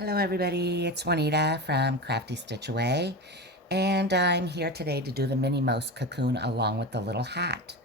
Hello everybody, it's Juanita from Crafty Stitch Away, and I'm here today to do the Minnie Mouse cocoon along with the little hat.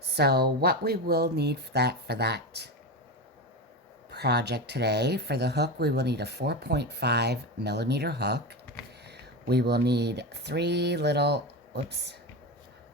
So what we will need for that project today, for the hook, we will need a 4.5 millimeter hook. We will need 3 little,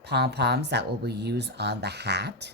pom-poms that will be used on the hat.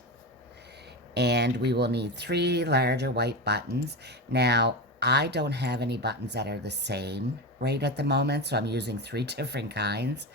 And we will need 3 larger white buttons. Now, I don't have any buttons that are the same right at the moment, so I'm using 3 different kinds.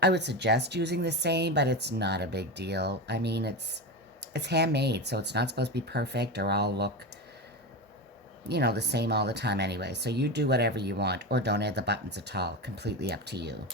I would suggest using the same, but it's not a big deal. I mean, it's handmade, so it's not supposed to be perfect or all look, the same all the time anyway. So you do whatever you want, or don't add the buttons at all. Completely up to you.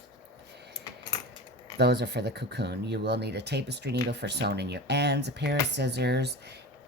Those are for the cocoon. You will need a tapestry needle for sewing in your ends, a pair of scissors,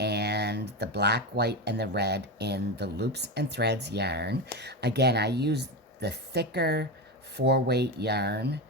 and the black, white, and the red in the loops and threads yarn. Again, I use the thicker 4-weight yarn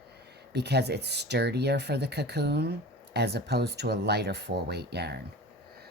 because it's sturdier for the cocoon as opposed to a lighter 4-weight yarn.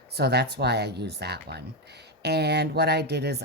So that's why I use that one. And what I did is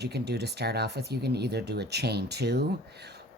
you can do to start off with, you can either do a chain 2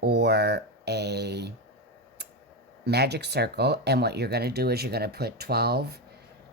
or a magic circle, and what you're going to do is you're going to put 12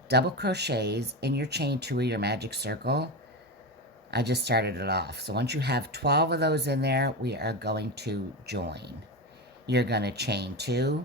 double crochets in your chain 2 or your magic circle. I just started it off. So once you have 12 of those in there, we are going to join. You're going to chain 2,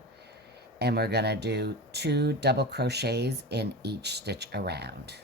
and we're going to do 2 double crochets in each stitch around.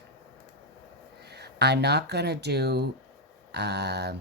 I'm not going to do a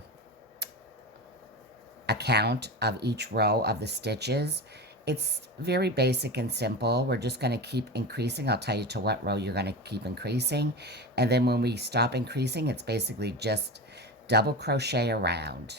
count of each row of the stitches. It's very basic and simple. We're just going to keep increasing. I'll tell you to what row you're going to keep increasing. And then when we stop increasing, it's basically just double crochet around.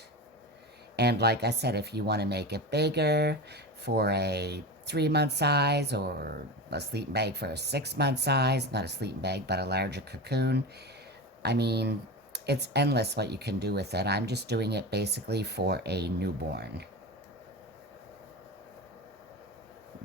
And like I said, if you want to make it bigger for a 3-month size or a sleeping bag for a 6-month size, not a sleeping bag, but a larger cocoon, I mean, it's endless what you can do with it. I'm just doing it basically for a newborn.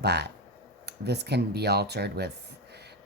But this can be altered with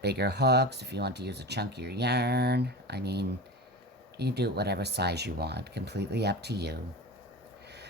bigger hooks if you want to use a chunkier yarn. I mean, you do it whatever size you want. Completely up to you.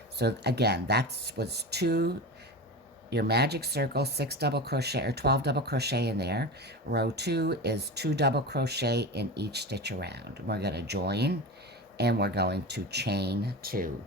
So again, was 2, your magic circle, 6 double crochet or 12 double crochet in there. Row 2 is 2 double crochet in each stitch around. We're going to join and we're going to chain 2.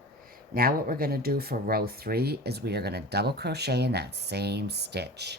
Now what we're going to do for row 3 is we are going to double crochet in that same stitch.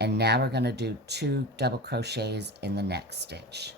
And now we're going to do 2 double crochets in the next stitch.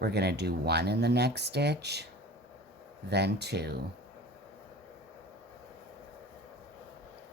We're going to do 1 in the next stitch, then 2.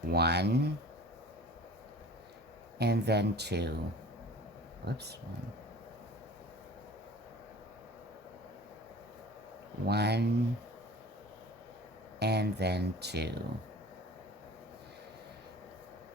1, and then 2. Whoops. 1, and then 2.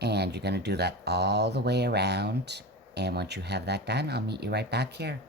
And you're going to do that all the way around. And once you have that done, I'll meet you right back here.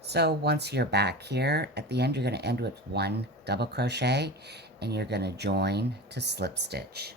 So once you're back here, at the end, you're going to end with 1 double crochet, and you're going to join to slip stitch.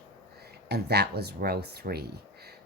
And that was row 3.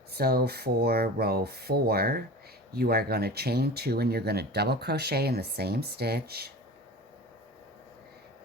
So for row 4, you are going to chain 2, and you're going to double crochet in the same stitch.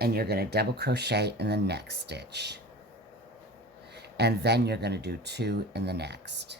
And you're going to double crochet in the next stitch. And then you're going to do 2 in the next.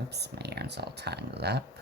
Oops, my yarn's all tangled up.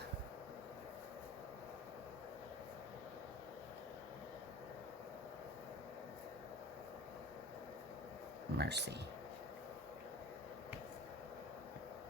Mercy.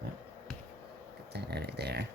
Get that out of there.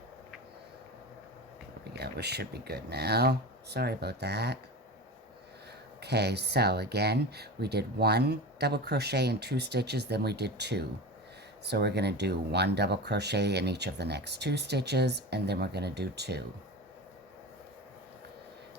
There we go. We should be good now. Sorry about that. Okay, so again, we did 1 double crochet in 2 stitches, then we did 2. So we're going to do 1 double crochet in each of the next 2 stitches, and then we're going to do 2.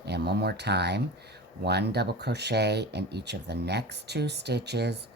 And one more time, 1 double crochet in each of the next 2 stitches,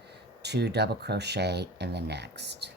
2 double crochet in the next.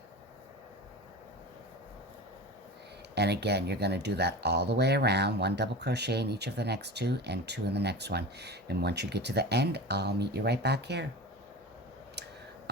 And again, you're going to do that all the way around, 1 double crochet in each of the next 2 and 2 in the next one. And once you get to the end, I'll meet you right back here.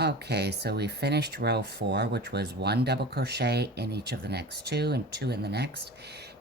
Okay, so we finished row 4, which was 1 double crochet in each of the next 2 and 2 in the next.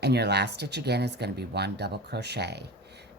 And your last stitch again is going to be 1 double crochet.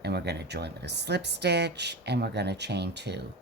And we're going to join with a slip stitch, and we're going to chain 2.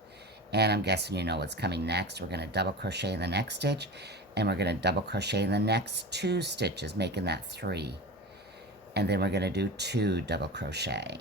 And I'm guessing you know what's coming next. We're going to double crochet in the next stitch, and we're going to double crochet in the next 2 stitches, making that 3. And then we're going to do 2 double crochet.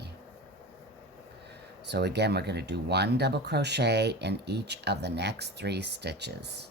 So again, we're going to do 1 double crochet in each of the next 3 stitches.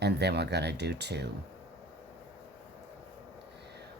And then we're going to do 2.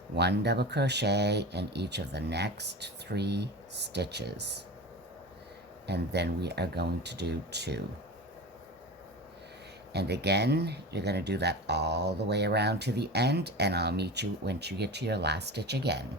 1 double crochet in each of the next 3 stitches. And then we are going to do 2. And again, you're going to do that all the way around to the end, and I'll meet you once you get to your last stitch again.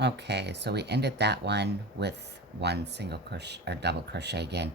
Okay, so we ended that one with 1 single crochet or double crochet again,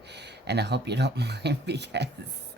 and I hope you don't mind because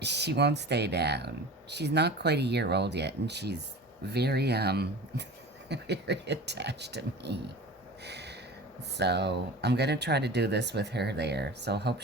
she won't stay down. She's not quite a year old yet, and she's very very attached to me. So I'm gonna try to do this with her there. So I hope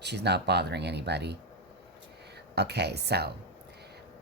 she's not bothering anybody. Okay, so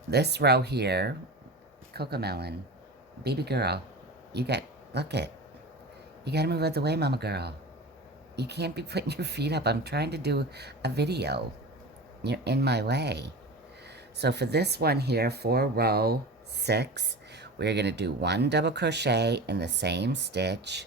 this row here, Cocomelon, baby girl, you gotta move out of the way, mama girl. You can't be putting your feet up. I'm trying to do a video. You're in my way. So for this one here, for row 6, we're gonna do 1 double crochet in the same stitch,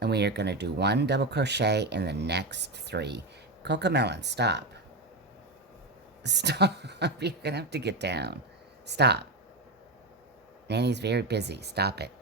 and we are going to do 1 double crochet in the next 3. Cocomelon, stop. Stop. You're going to have to get down. Stop. Nanny's very busy. Stop it.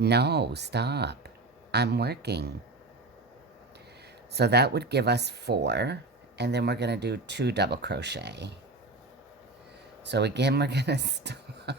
No, stop. I'm working. So that would give us 4. And then we're going to do 2 double crochet. So again, we're going to stop.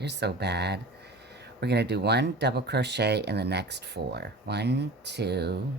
You're so bad. We're going to do 1 double crochet in the next 4. 1, 2,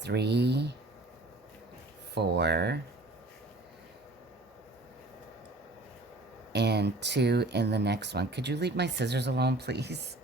3, 4, and 2 in the next one. Could you leave my scissors alone, please?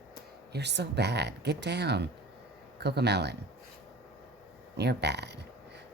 You're so bad. Get down. Cocomelon. You're bad.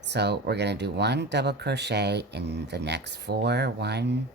So we're going to do 1 double crochet in the next 4. 1,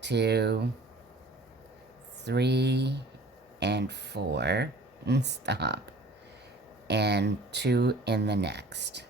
2, 3, and 4, and stop, and 2 in the next.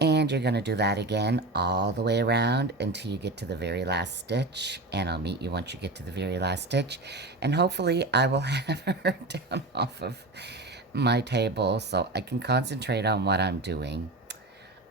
And you're going to do that again all the way around until you get to the very last stitch, and I'll meet you once you get to the very last stitch, and hopefully I will have her down off of my table so I can concentrate on what I'm doing.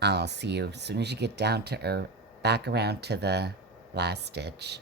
I'll see you as soon as you get down to, or back around to the last stitch.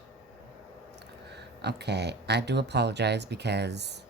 Okay, I do apologize because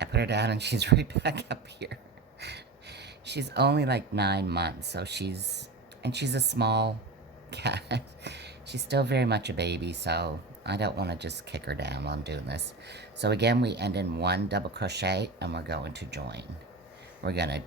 I put her down and she's right back up here. She's only like 9 months, so she's a small cat. She's still very much a baby, so I don't want to just kick her down while I'm doing this. So again, we end in 1 double crochet and we're going to join. We're gonna,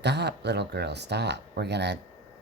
stop, little girl, stop. We're gonna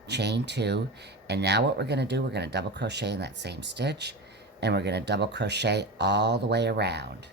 chain 2, and now what we're gonna do, we're gonna double crochet in that same stitch, and we're going to double crochet all the way around.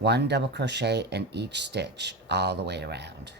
1 double crochet in each stitch all the way around.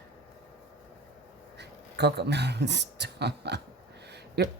Cocomelon, stop.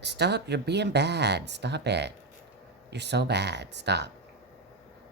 Stop, you're being bad. Stop it. You're so bad. Stop.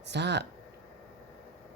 Stop.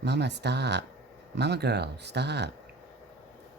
Mama, stop. Mama girl, stop.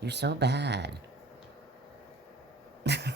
You're so bad.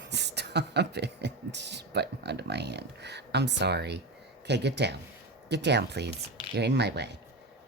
Stop it. She's biting onto my hand. I'm sorry. Okay, get down. Get down, please. You're in my way.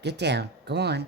Get down. Go on.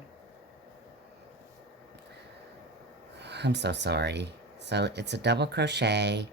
I'm so sorry. So it's a double crochet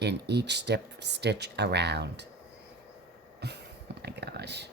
in each stitch around. Oh my gosh.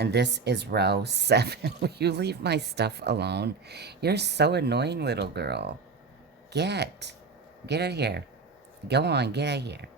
And this is row 7. Will you leave my stuff alone? You're so annoying, little girl. Get out of here. Go on, get out of here.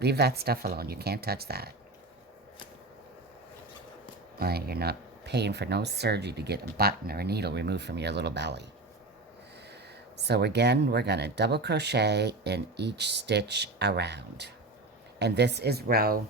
Leave that stuff alone. You can't touch that. You're not paying for no surgery to get a button or a needle removed from your little belly. So again, we're going to double crochet in each stitch around. And this is row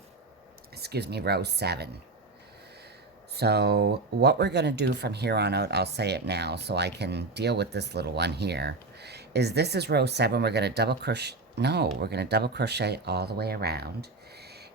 7. So what we're going to do from here on out, I'll say it now so I can deal with this little one here, is this is row 7. We're going to double crochet, no, we're going to double crochet all the way around.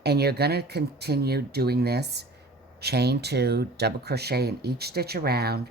And you're going to continue doing this, chain 2, double crochet in each stitch around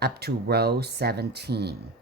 up to row 17.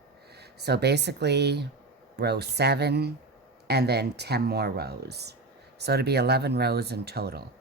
So basically row 7 and then 10 more rows. So it'll be 11 rows in total.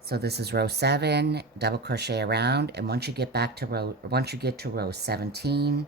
So this is row 7, double crochet around, and once you get to row 17,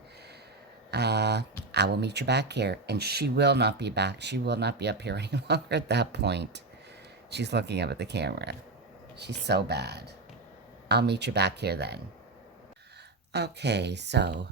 I will meet you back here. And she will not be back. She will not be up here any longer at that point. She's looking up at the camera. She's so bad. I'll meet you back here then. Okay, so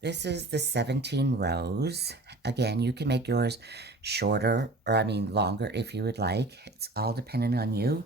this is the 17 rows. Again, you can make yours shorter, or longer if you would like. It's all dependent on you.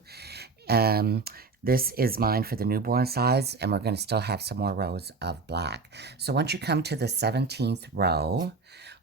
This is mine for the newborn size, and we're going to still have some more rows of black. So once you come to the 17th row,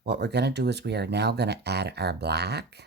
what we're going to do is we are now going to add our black.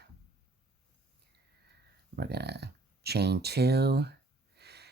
We're going to chain 2,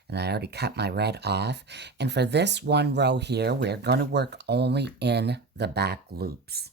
and I already cut my red off. And for this one row here, we're going to work only in the back loops.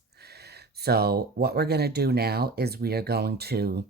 So what we're going to do now is we are going to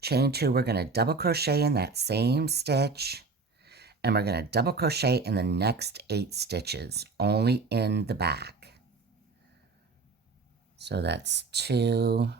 chain 2, we're going to double crochet in that same stitch, and we're going to double crochet in the next 8 stitches, only in the back. So that's 2,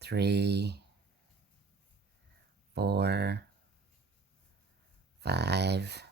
3, 4, 5,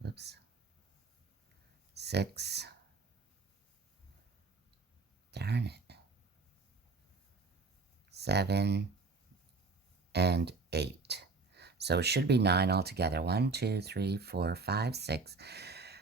whoops, 6, darn it, 7, and 8. So it should be 9 altogether. 1, 2, 3, 4, 5, 6,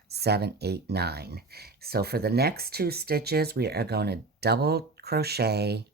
7, 8, 9. So for the next 2 stitches, we are going to double crochet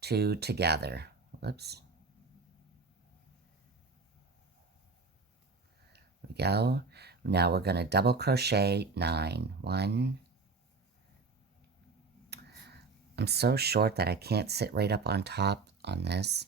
2 together. Whoops. There we go. Now we're going to double crochet 9. 1. I'm so short that I can't sit right up on top on this.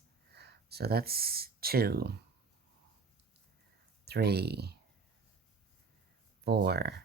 So that's 2, 3, 4,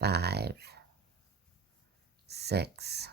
5, 6,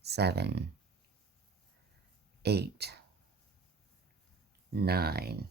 7, 8, 9.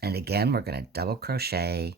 And again, we're going to double crochet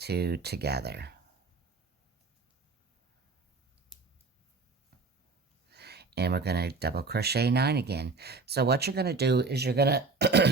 2 together. And we're going to double crochet 9 again. So what you're going to do is you're going to,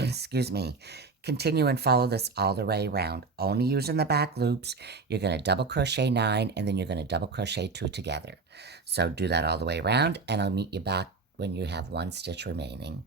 excuse me, continue and follow this all the way around. Only using the back loops, you're going to double crochet 9, and then you're going to double crochet 2 together. So do that all the way around, and I'll meet you back when you have 1 stitch remaining.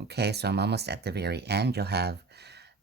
Okay, so I'm almost at the very end. You'll have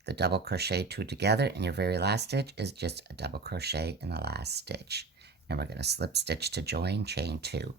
the double crochet 2 together, and your very last stitch is just a double crochet in the last stitch. And we're going to slip stitch to join, chain 2.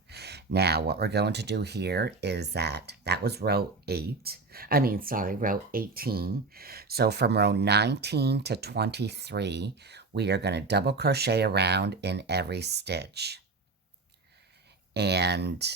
Now, what we're going to do here is that was row 18. So from row 19 to 23, we are going to double crochet around in every stitch. And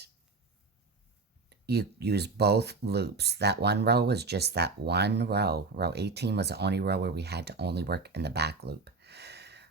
you use both loops. That one row was just that one row. Row 18 was the only row where we had to only work in the back loop.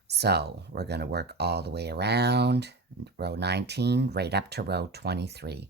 So we're going to work all the way around row 19 right up to row 23.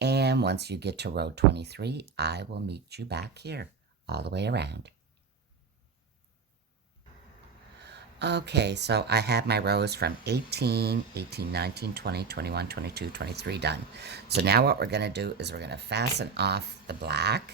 And once you get to row 23, I will meet you back here all the way around. Okay, so I have my rows from 18, 19, 20, 21, 22, 23 done. So now what we're going to do is we're going to fasten off the black.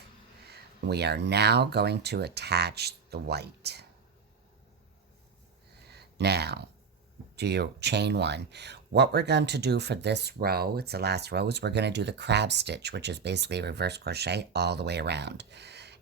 We are now going to attach the white. Now, do your chain 1. What we're going to do for this row, it's the last row, is we're going to do the crab stitch, which is basically a reverse crochet all the way around.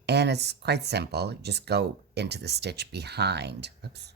And it's quite simple. You just go into the stitch behind. Oops.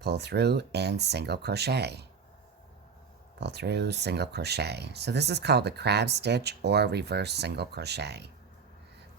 Pull through and single crochet. Pull through, single crochet. So this is called the crab stitch or reverse single crochet.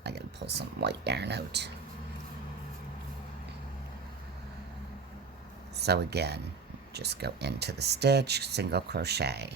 I gotta pull some white yarn out. So again, just go into the stitch, single crochet.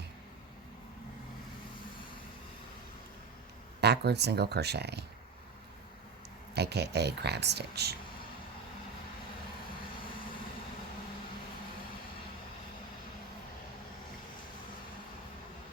Backward single crochet, aka crab stitch.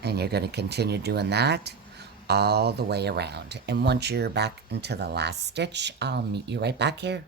And you're going to continue doing that all the way around. And once you're back into the last stitch, I'll meet you right back here.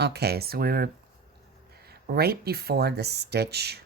Okay, so we were right before the stitch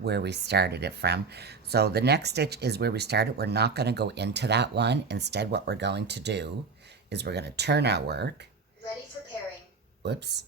where we started it from. So the next stitch is where we started. We're not going to go into that one. Instead, what we're going to do is we're going to turn our work. Ready for pairing. Whoops.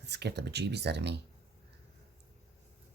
That scared the bejeebies out of me.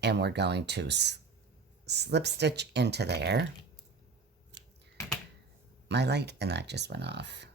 And we're going to slip stitch into there. My light and that just went off.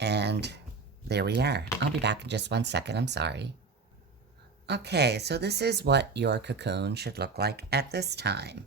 And there we are. I'll be back in just 1 second. I'm sorry. Okay, so this is what your cocoon should look like at this time.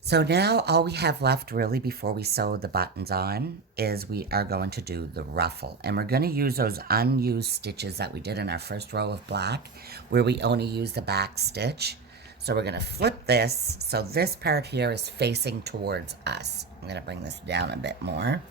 So now all we have left really before we sew the buttons on is we are going to do the ruffle. And we're going to use those unused stitches that we did in our first row of black where we only use the back stitch. So we're going to flip this so this part here is facing towards us. I'm going to bring this down a bit more.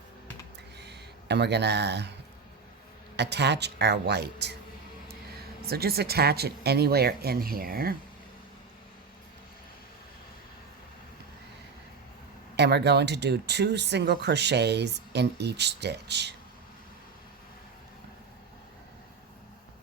And we're going to attach our white. So just attach it anywhere in here. And we're going to do 2 single crochets in each stitch.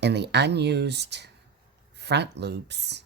In the unused front loops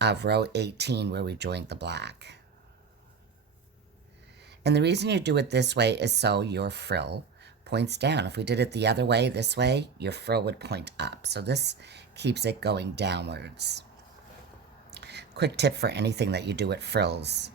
of row 18 where we joined the black. And the reason you do it this way is so your frill points down. If we did it the other way, this way, your frill would point up. So this keeps it going downwards. Quick tip for anything that you do at frills.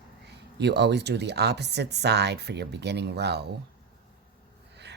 You always do the opposite side for your beginning row.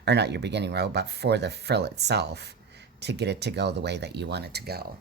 Or not your beginning row, but for the frill itself to get it to go the way that you want it to go.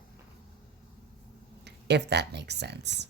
If that makes sense.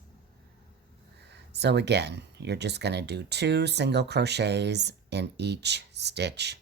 So again, you're just going to do 2 single crochets in each stitch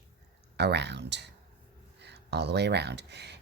around, all the way around.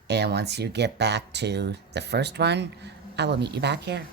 And once you get back to the first one, I will meet you back here.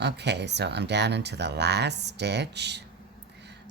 Okay, so I'm down into the last stitch.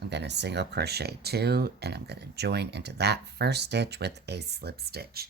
I'm going to single crochet 2 and I'm going to join into that first stitch with a slip stitch.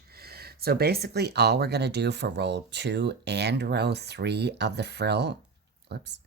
So basically all we're going to do for row 2 and row 3 of the frill, whoops,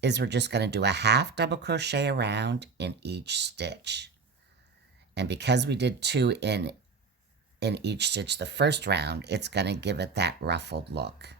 is we're just going to do a half double crochet around in each stitch. And because we did 2 in each stitch the first round, it's going to give it that ruffled look.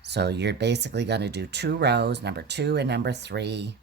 So you're basically going to do 2 rows, number 2 and number 3.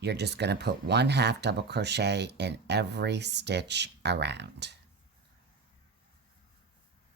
You're just going to put 1 half double crochet in every stitch around.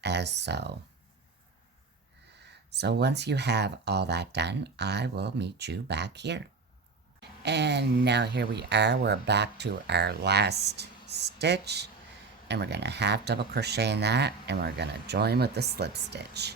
As so. So once you have all that done, I will meet you back here. And now here we are, we're back to our last stitch, and we're going to half double crochet in that, and we're going to join with the slip stitch.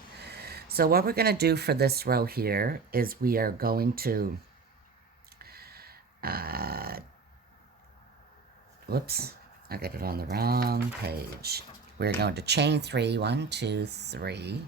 So what we're going to do for this row here is we are going to, whoops, I got it on the wrong page. We're going to chain 3, 1, 2, 3.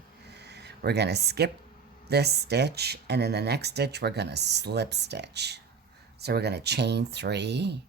We're going to skip this stitch, and in the next stitch, we're going to slip stitch. So we're going to chain 3.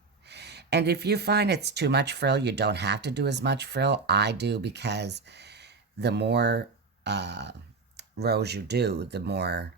And if you find it's too much frill, you don't have to do as much frill. I do because the more rows you do, the more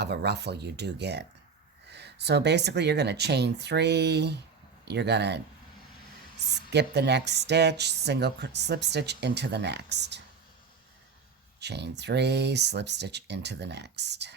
of a ruffle you do get. So basically you're going to chain 3. You're going to skip the next stitch, single slip stitch into the next. Chain 3, slip stitch into the next.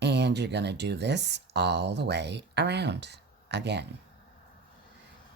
And you're going to do this all the way around again.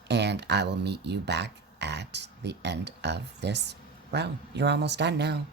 And I will meet you back at the end of this row. You're almost done now.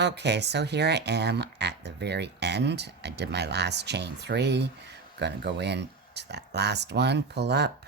Okay, so here I am at the very end. I did my last chain 3. I'm going to go in to that last one, pull up,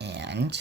and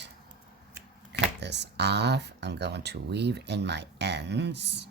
cut this off. I'm going to weave in my ends.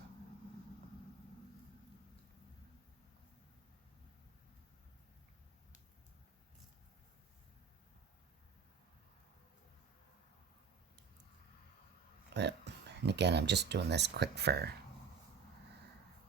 And again, I'm just doing this quick for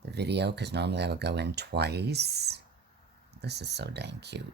the video because normally I would go in twice. This is so dang cute.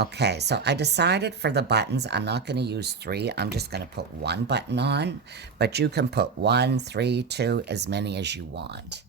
Okay, so I decided for the buttons, I'm not going to use 3. I'm just going to put 1 button on. But you can put 1, 3, 2, as many as you want.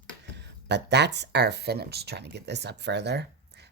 But that's our finished, trying to get this up further.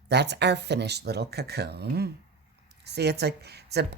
That's our finished little cocoon. See, it's a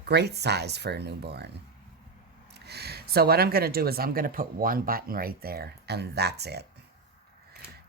great size for a newborn. So what I'm going to do is I'm going to put 1 button right there, and that's it.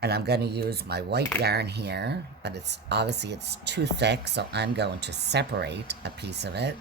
And I'm going to use my white yarn here, but it's obviously it's too thick, so I'm going to separate a piece of it.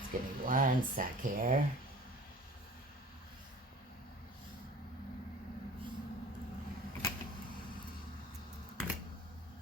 Just give me 1 sec here.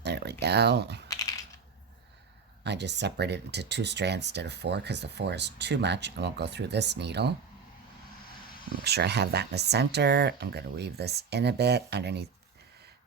There we go. I just separated it into 2 strands instead of 4 because the 4 is too much. I won't go through this needle. Make sure I have that in the center. I'm going to weave this in a bit underneath,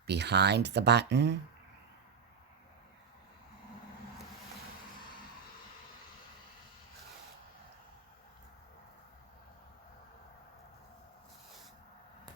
behind the button.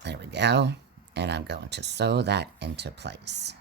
There we go. And I'm going to sew that into place.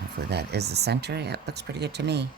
Hopefully that is the center. Yeah, it looks pretty good to me.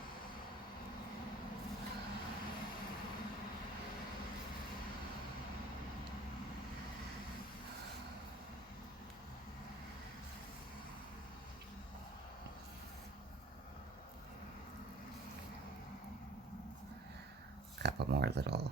Couple more little,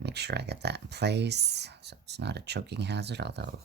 make sure I get that in place so it's not a choking hazard, although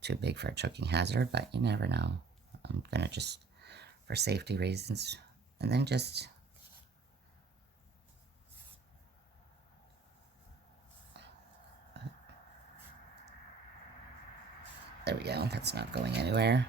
too big for a choking hazard, but you never know. I'm gonna just, for safety reasons, and then just there we go, that's not going anywhere.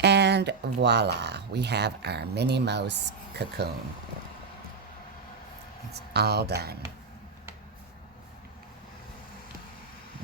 And voila, we have our Minnie Mouse cocoon. It's all done.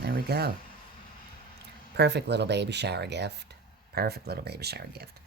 There we go. Perfect little baby shower gift. Perfect little baby shower gift.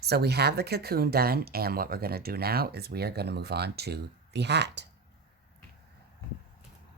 So we have the cocoon done, and what we're going to do now is we are going to move on to the hat.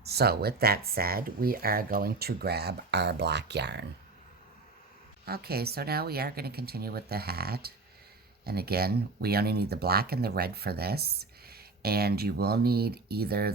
So with that said, we are going to grab our black yarn. Okay, so now we are going to continue with the hat. And again, we only need the black and the red for this. And you will need either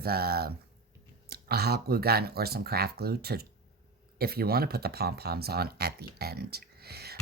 a hot glue gun or some craft glue to, if you want to put the pom-poms on at the end.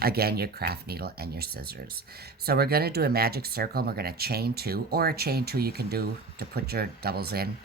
Again, your craft needle and your scissors. So we're going to do a magic circle, and we're going to chain 2, or a chain 2 you can do to put your doubles in.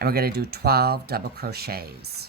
And we're going to do 12 double crochets.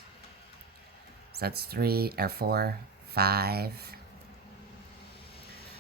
So that's 3 or 4, 5.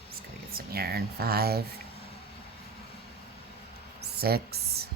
Just got to get some yarn. 5, 6,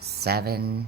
7,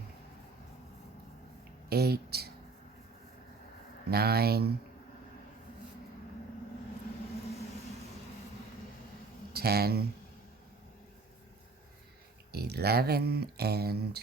8, 9, 10, 11, and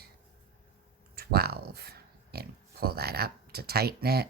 12. And pull that up to tighten it.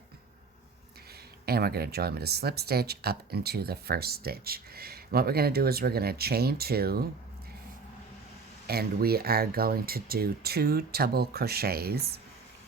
And we're going to join with a slip stitch up into the first stitch. And what we're going to do is we're going to chain 2. And we are going to do 2 double crochets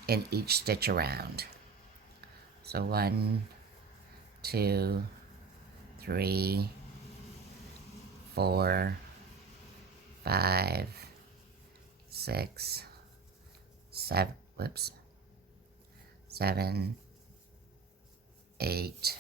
in each stitch around. So 1, 2, 3, 4, 5, 6, 7, 7, 8,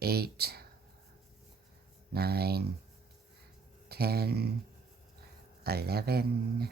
8, 9, 10, 11,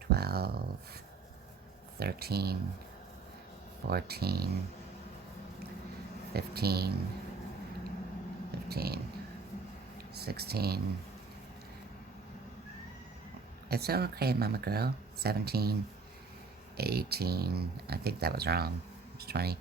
12, 13, 14, 15, 16. It's okay, Mama Girl. 17, 18. I think that was wrong. It's 20,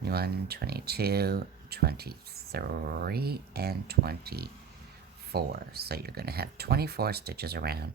21, 22, 23, and 24. So you're going to have 24 stitches around.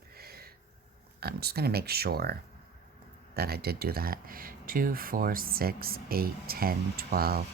I'm just going to make sure that I did do that. 2, 4, 6, 8, 10, 12,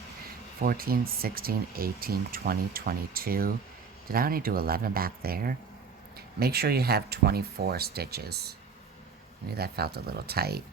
14, 16, 18, 20, 22. Did I only do 11 back there? Make sure you have 24 stitches. Maybe that felt a little tight.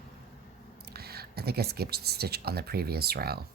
I think I skipped a stitch on the previous row.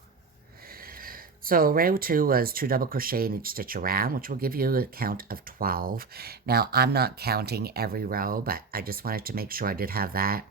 So row 2 was 2 double crochet in each stitch around, which will give you a count of 12. Now, I'm not counting every row, but I just wanted to make sure I did have that.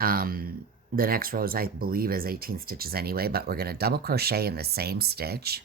The next rows, I believe, is 18 stitches anyway, but we're going to double crochet in the same stitch.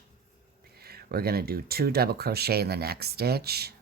We're going to do 2 double crochet in the next stitch,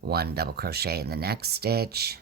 1 double crochet in the next stitch,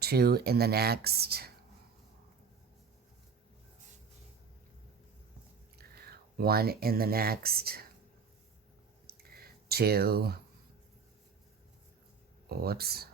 2 in the next, 1 in the next, 2, whoops,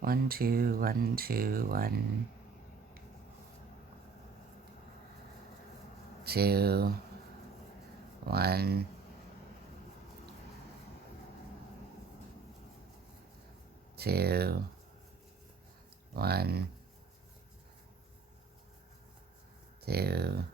1, 2, 1, 2, 1, 2, 1, 2, 1, 2,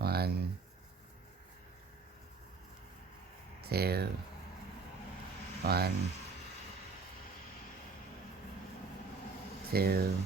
1, 2, 1, 2,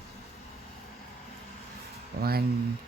1,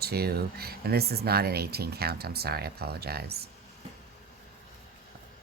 2, and this is not an 18 count. I'm sorry, I apologize.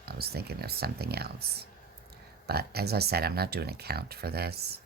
I was thinking of something else. But as I said, I'm not doing a count for this.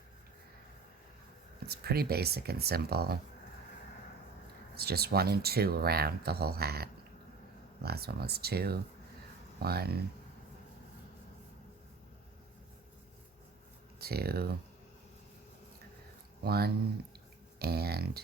It's pretty basic and simple. It's just 1 and 2 around the whole hat. Last one was 2, 1, 2, 1, and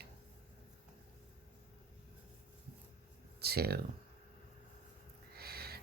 2.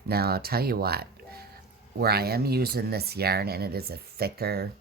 Now, I'll tell you what, where I am using this yarn, and it is a thicker,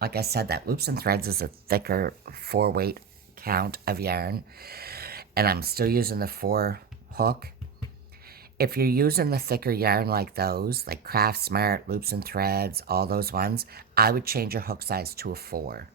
like I said, that Loops and Threads is a thicker 4-weight count of yarn, and I'm still using the 4 hook. If you're using the thicker yarn like those, like Craft Smart, Loops and Threads, all those ones, I would change your hook size to a 4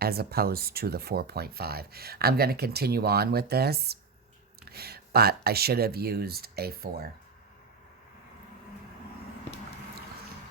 as opposed to the 4.5. I'm going to continue on with this, but I should have used a 4.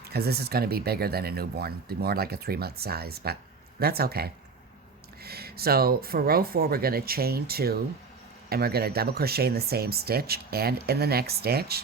Because this is going to be bigger than a newborn, be more like a 3-month size, but that's okay. So for row 4, we're going to chain 2, and we're going to double crochet in the same stitch and in the next stitch,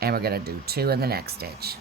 and we're going to do 2 in the next stitch.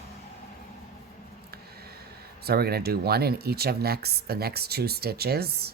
So we're going to do 1 in each of the next 2 stitches,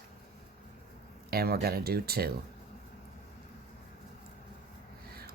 and we're going to do 2.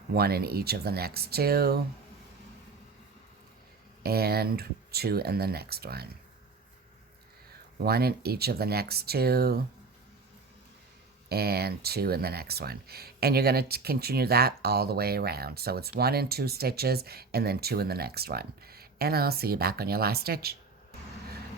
1 in each of the next 2, and 2 in the next one. 1 in each of the next 2, and 2 in the next one. And you're going to continue that all the way around. So it's 1 and 2 stitches, and then 2 in the next one. And I'll see you back on your last stitch.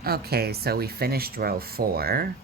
Okay, so we finished row 4,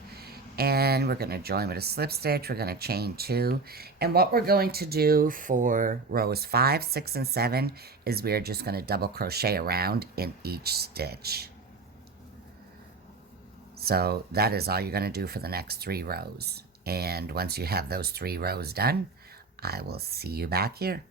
and we're going to join with a slip stitch. We're going to chain 2, and what we're going to do for rows 5, 6, and 7 is we are just going to double crochet around in each stitch. So that is all you're going to do for the next 3 rows. And once you have those 3 rows done, I will see you back here.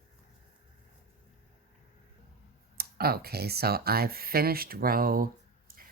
Okay, so I've finished row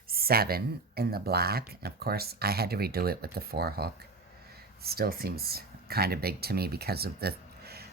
7 in the black, and of course I had to redo it with the 4 hook. Still seems kind of big to me because of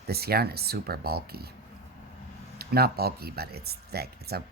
this yarn is super bulky. Not bulky, but it's thick. It's a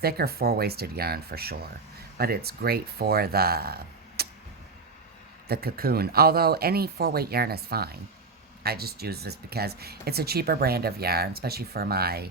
thicker 4-waisted yarn for sure, but it's great for the Cocoon. Although any 4-weight yarn is fine. I just use this because it's a cheaper brand of yarn, especially for my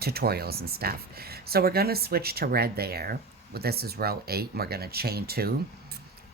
tutorials and stuff. So we're going to switch to red there. This is row 8, and we're going to chain 2.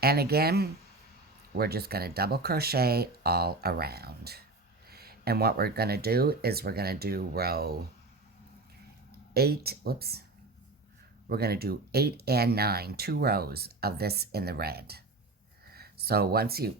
And again, we're just going to double crochet all around. And what we're going to do is we're going to do row 8, whoops. We're going to do 8 and 9, 2 rows of this in the red. So once you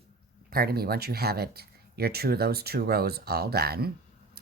have it, those 2 rows all done,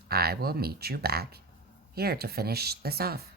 I will meet you back here to finish this off.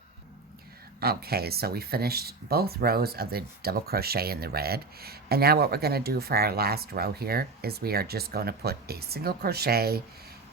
Okay, so we finished both rows of the double crochet in the red. And now what we're going to do for our last row here is we are just going to put a single crochet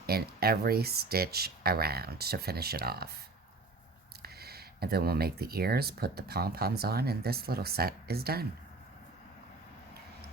in every stitch around to finish it off. And then we'll make the ears, put the pom-poms on, and this little set is done.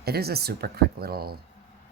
It is a super quick little,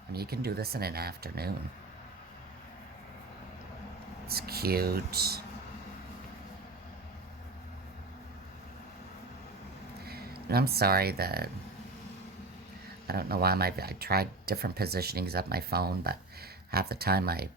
I mean, you can do this in an afternoon. It's cute. And I'm sorry that, I don't know why I tried different positionings of my phone, but half the time my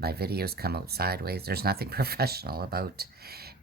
videos come out sideways. There's nothing professional about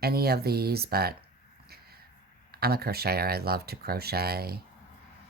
any of these, but I'm a crocheter. I love to crochet,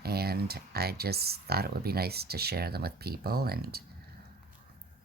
and I just thought it would be nice to share them with people. And,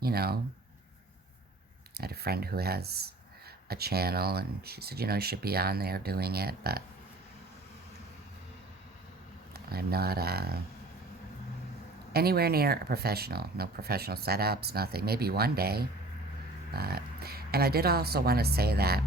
you know, I had a friend who has a channel, and she said, you know, you should be on there doing it, but I'm not anywhere near a professional. No professional setups, nothing. Maybe one day. And I did also want to say that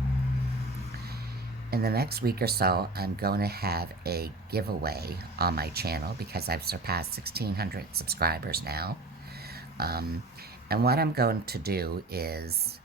in the next week or so, I'm going to have a giveaway on my channel because I've surpassed 1,600 subscribers now. And what I'm going to do is,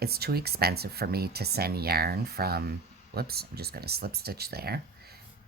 it's too expensive for me to send yarn from, whoops, I'm just going to slip stitch there.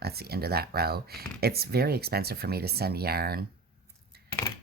That's the end of that row. It's very expensive for me to send yarn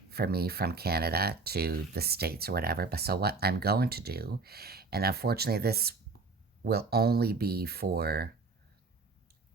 for me from Canada to the States or whatever. But so what I'm going to do, and unfortunately this will only be for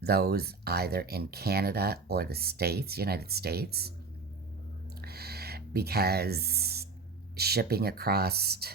those either in Canada or the States, United States, because shipping across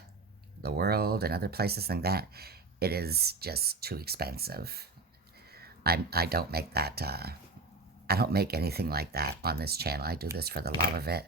the world and other places like that, it is just too expensive. I don't make that, I don't make anything like that on this channel. I do this for the love of it.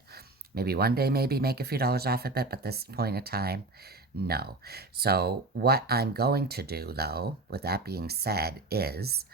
Maybe one day, maybe make a few dollars off of it, but at this point in time, no. So what I'm going to do, though, with that being said, is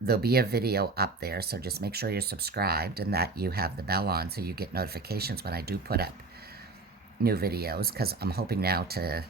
there'll be a video up there, so just make sure you're subscribed and that you have the bell on so you get notifications when I do put up new videos, because I'm hoping now to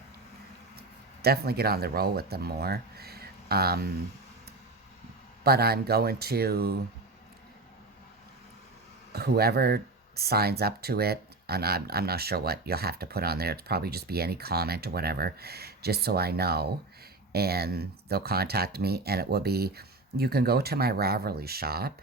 definitely get on the roll with them more. But I'm going to, whoever signs up to it, and I'm not sure what you'll have to put on there. It's probably just be any comment or whatever, just so I know. And they'll contact me, and it will be, you can go to my Ravelry shop,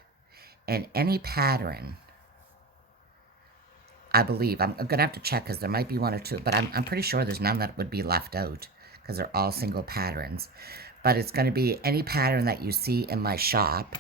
and any pattern, I believe, I'm going to have to check because there might be one or two, but I'm pretty sure there's none that would be left out because they're all single patterns. But it's going to be any pattern that you see in my shop,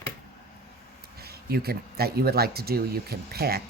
that you would like to do, you can pick.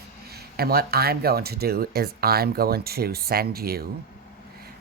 And what I'm going to do is I'm going to send you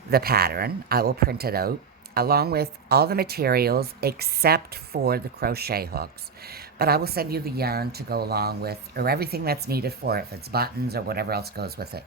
the pattern. I will print it out along with all the materials except for the crochet hooks. But I will send you the yarn to go along with, or everything that's needed for it, if it's buttons or whatever else goes with it.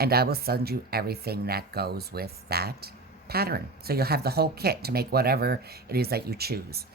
And I will send you everything that goes with that pattern. So you'll have the whole kit to make whatever it is that you choose.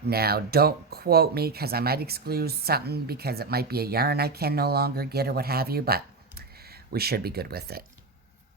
Now, don't quote me because I might exclude something because it might be a yarn I can no longer get or what have you, but we should be good with it.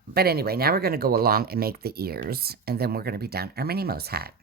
But anyway, now we're going to go along and make the ears, and then we're going to be done our Minnie Mouse hat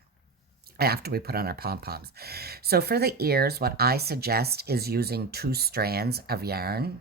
after we put on our pom-poms. So for the ears, what I suggest is using 2 strands of yarn.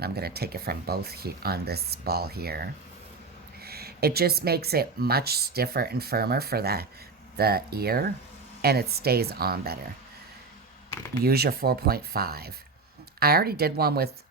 I'm going to take it from both on this ball here. It just makes it much stiffer and firmer for the ear, and it stays on better. Use your 4.5. I already did one with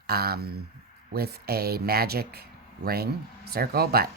a magic ring circle, but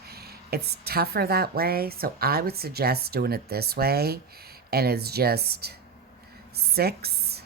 it's tougher that way, so I would suggest doing it this way, and it's just 6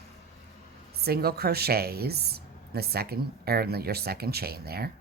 single crochets in the second, or in your second chain there.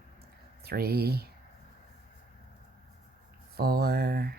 3, 4,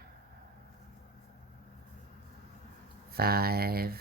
5,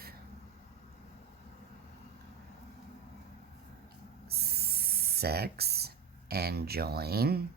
6, and join.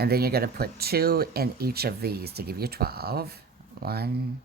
And then you're going to put 2 in each of these to give you 12. 1,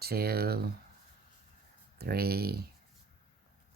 2, 3,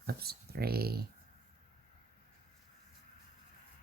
oops, 3,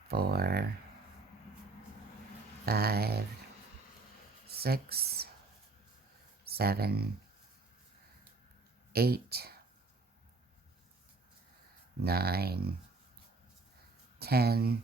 4, 5, 6, 7, 8, 9, 10,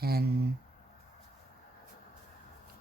10,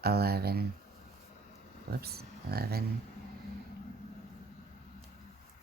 11, whoops, 11,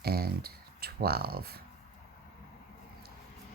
and 12,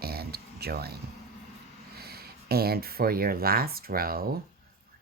and join. And for your last row,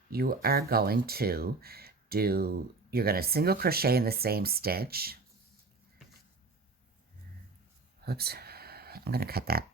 you are going to you're going to single crochet in the same stitch. Whoops, I'm going to cut that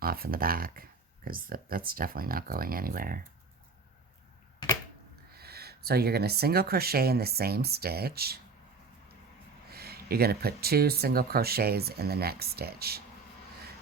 off in the back because that's definitely not going anywhere. So you're going to single crochet in the same stitch. You're going to put 2 single crochets in the next stitch.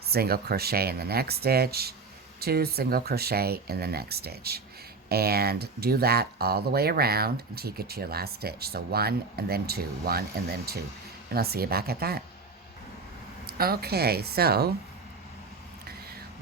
Single crochet in the next stitch, 2 single crochet in the next stitch. And do that all the way around until you get to your last stitch. So 1 and then 2, 1 and then 2. And I'll see you back at that. Okay, so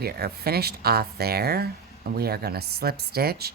we are finished off there. And we are going to slip stitch.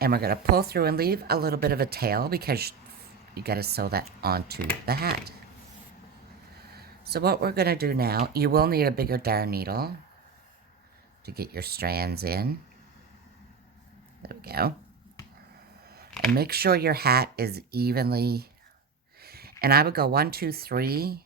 And we're going to pull through and leave a little bit of a tail because you got to sew that onto the hat. So what we're going to do now, you will need a bigger darn needle to get your strands in. There we go. And make sure your hat is evenly, and I would go 1, 2, 3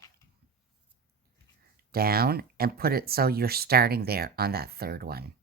down and put it so you're starting there on that third one.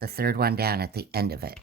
The third one down at the end of it.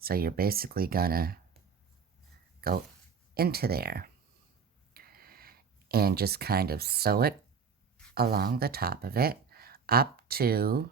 So you're basically gonna go into there and just kind of sew it along the top of it up to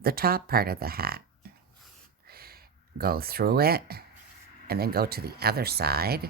the top part of the hat. Go through it and then go to the other side,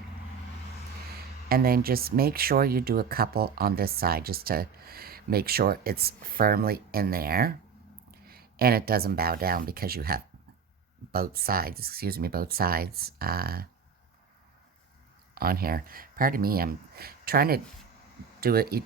and then just make sure you do a couple on this side just to make sure it's firmly in there and it doesn't bow down because you have both sides, on here. Pardon me, I'm trying to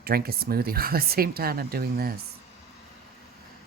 drink a smoothie while at the same time I'm doing this.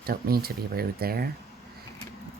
Don't mean to be rude there.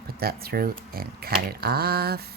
Put that through and cut it off.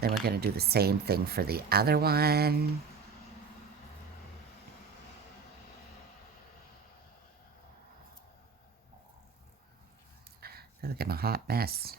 Then we're going to do the same thing for the other one. I feel like I'm a hot mess.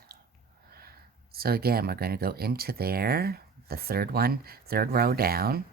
So again, we're going to go into there, the third row down,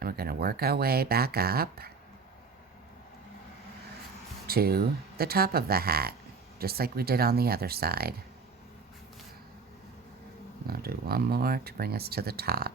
and we're going to work our way back up to the top of the hat, just like we did on the other side. I'll do one more to bring us to the top.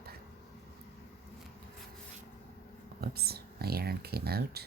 Whoops, my yarn came out.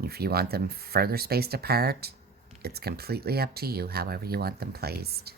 If you want them further spaced apart, it's completely up to you, however you want them placed.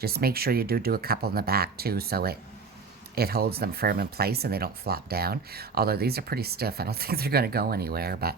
Just make sure you do a couple in the back too, so it holds them firm in place and they don't flop down. Although these are pretty stiff, I don't think they're going to go anywhere, but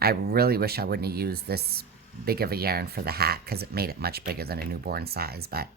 I really wish I wouldn't have used this big of a yarn for the hat because it made it much bigger than a newborn size. But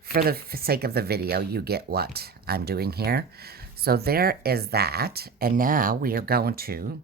for the sake of the video, you get what I'm doing here. So there is that. And now we are going to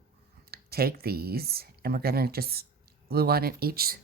take these and we're going to just glue on in each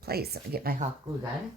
place. Let me get my hot glue gun.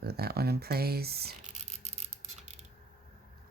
Glue that one in place.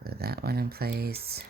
Glue that one in place.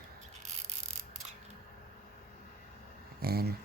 And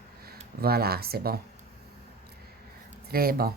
voila, c'est bon. Très bon.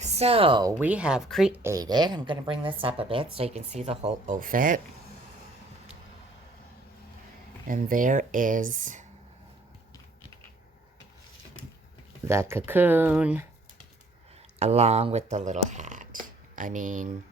So we have created, I'm going to bring this up a bit so you can see the whole outfit. And there is the cocoon along with the little hat. I mean,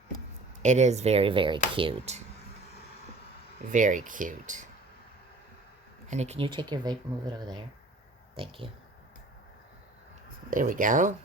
it is very, very cute. Very cute. Honey, can you take your vape and move it over there? Thank you. There we go.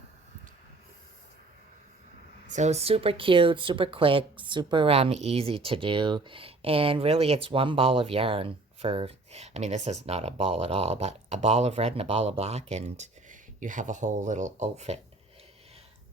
So super cute, super quick, super easy to do. And really it's one ball of yarn for, I mean, this is not a ball at all, but a ball of red and a ball of black, and you have a whole little outfit.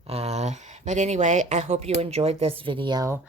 But anyway, I hope you enjoyed this video.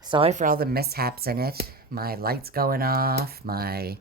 Sorry for all the mishaps in it. My lights going off, my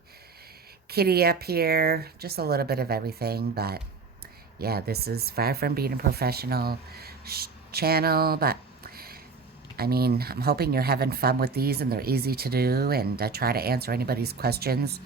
kitty up here, just a little bit of everything, but Yeah, this is far from being a professional channel, but I mean, I'm hoping you're having fun with these and they're easy to do, and I try to answer anybody's questions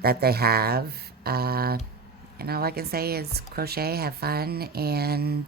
that they have. And all I can say is crochet, have fun, and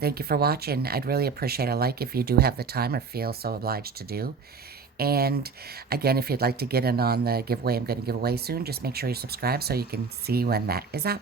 thank you for watching. I'd really appreciate a like if you do have the time or feel so obliged to do. And again, if you'd like to get in on the giveaway I'm going to give away soon, just make sure you subscribe so you can see when that is up.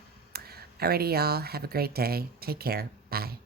Alrighty, y'all. Have a great day. Take care. Bye.